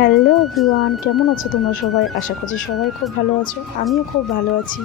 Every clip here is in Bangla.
হ্যালো এভরিওয়ান, কেমন আছো তোমরা সবাই? আশা করছি সবাই খুব ভালো আছো, আমিও খুব ভালো আছি।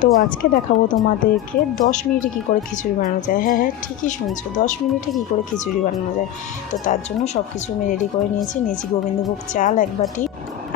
তো আজকে দেখাবো তোমাদেরকে 10 মিনিটে কী করে খিচুড়ি বানানো যায়। হ্যাঁ হ্যাঁ, ঠিকই শুনছো, 10 মিনিটে কী করে খিচুড়ি বানানো যায়। তো তার জন্য সব কিছু আমি রেডি করে নিয়েছি গোবিন্দভোগ চাল 1 বাটি,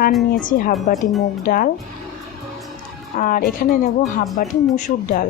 আর নিয়েছি হাফ বাটি মুগ ডাল, আর এখানে নেব হাফ বাটি মুসুর ডাল।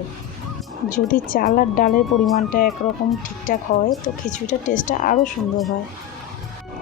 যদি চাল আর ডালের পরিমাণটা একরকম ঠিকঠাক হয় তো খিচুড়িটার টেস্টটা আরও সুন্দর হয়।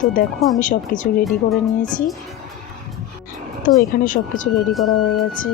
তো দেখো আমি সব কিছু রেডি করে নিয়েছি। তো এখানে সব কিছু রেডি করা হয়ে গেছে,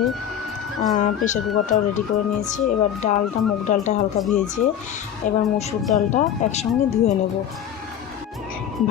প্রেশার কুকারটাও রেডি করে নিয়েছি। এবার মুগ ডালটা হালকা ভেজে এবার মসুর ডালটা একসঙ্গে ধুয়ে নেব।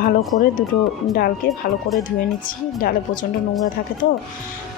ভালো করে দুটো ডালকে ভালো করে ধুয়ে নিচ্ছি, ডালে প্রচণ্ড নোংরা থাকে তো।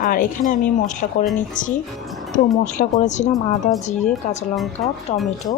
আর এখানে আমি মশলা করে নিচ্ছি। তো মশলা করেছিলাম আদা, জিরে, কাঁচা লঙ্কা, টমেটো।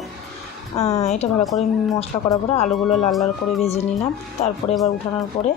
এটা ভালো করে মশলা করার পরে আলুগুলো লাল লাল করে ভেজে নিলাম। তারপরে এবার উঠানোর পরে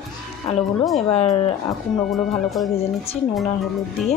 আলুগুলো এবার কুমড়োগুলো ভালো করে ভেজে নিচ্ছি নুন আর হলুদ দিয়ে।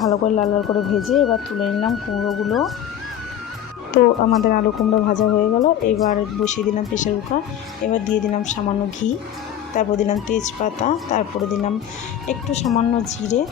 ভালো করে লাল লাল করে ভেজে এবার তুলে নিলাম কুমড়োগুলো। তো আমাদের আলু কুমড়ো ভাজা হয়ে গেল। এবার বসিয়ে দিলাম প্রেশার কুকার। এবার দিয়ে দিলাম সামান্য ঘি, তারপর দিলাম তেজপাতা, তারপরে দিলাম একটু সামান্য জিরে,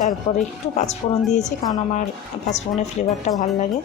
তারপরে একটু পাঁচফোড়ন দিয়েছি কারণ আমার পাঁচফোড়নের ফ্লেভারটা ভালো লাগে।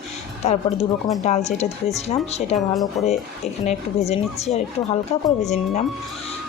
তারপরে 2 রকমের ডাল যেটা ধুয়েছিলাম সেটা ভালো করে এখানে একটু ভেজে নিচ্ছি, আর একটু হালকা করে ভেজে নিলাম।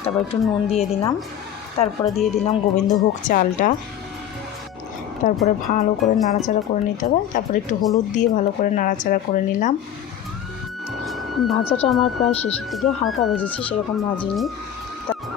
তারপর একটু নুন দিয়ে দিলাম, তারপরে দিয়ে দিলাম গোবিন্দভোগ চালটা। তারপরে ভালো করে নাড়াচাড়া করে নিতে হবে। তারপরে একটু হলুদ দিয়ে ভালো করে নাড়াচাড়া করে নিলাম। ভাজাটা আমার প্রায় শেষের দিকে, হালকা ভেজেছি, সেরকম ভাজিনি।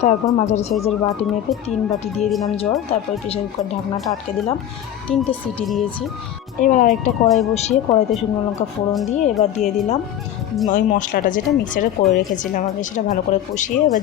তারপর মাঝারি সাইজের বাটি মেপে 3 বাটি দিয়ে দিলাম জল। তারপরে প্রেশার কুকার ঢাকনাটা আটকে দিলাম, 3টে সিটি দিয়েছি। এবার আরেকটা কড়াই বসিয়ে কড়াইতে শুকনো লঙ্কা ফোড়ন দিয়ে এবার দিয়ে দিলাম ওই মশলাটা যেটা মিক্সারে করে রেখেছিলাম আগে, সেটা ভালো করে কষিয়ে এবার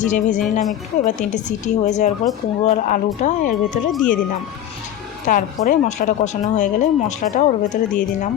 জিরে ভেজে নিলাম একটু। এবার 3টে সিটি হয়ে যাওয়ার পরে কুমড়ো আর আলুটা এর ভেতরে দিয়ে দিলাম। তারপরে মশলাটা কষানো হয়ে গেলে মশলাটা ওর ভেতরে দিয়ে দিলাম।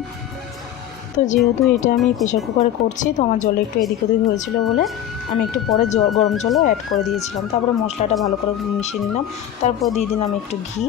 তো যেহেতু এটা আমি প্রেশার কুকারে করছি তো আমার জলে একটু এদিক ওদিক হয়েছিল বলে আমি একটু পরে গরম জলও অ্যাড করে দিয়েছিলাম। তারপরে মশলাটা ভালো করে মিশিয়ে নিলাম। তারপর দিয়ে দিলাম একটু ঘি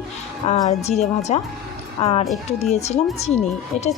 আর জিরে ভাজা, আর একটু দিয়েছিলাম চিনি। এটা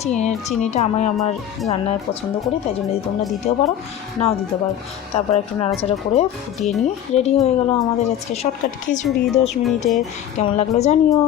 চিনিটা আমি আমার রান্নায় পছন্দ করি, তাই জন্য তোমরা দিতেও পারো, নাও দিতে পারো। তারপর একটু নাড়াচাড়া করে ফুটিয়ে নিয়ে রেডি হয়ে গেল আমাদের আজকে শর্টকাট খিচুড়ি 10 মিনিটে। কেমন লাগলো জানিও।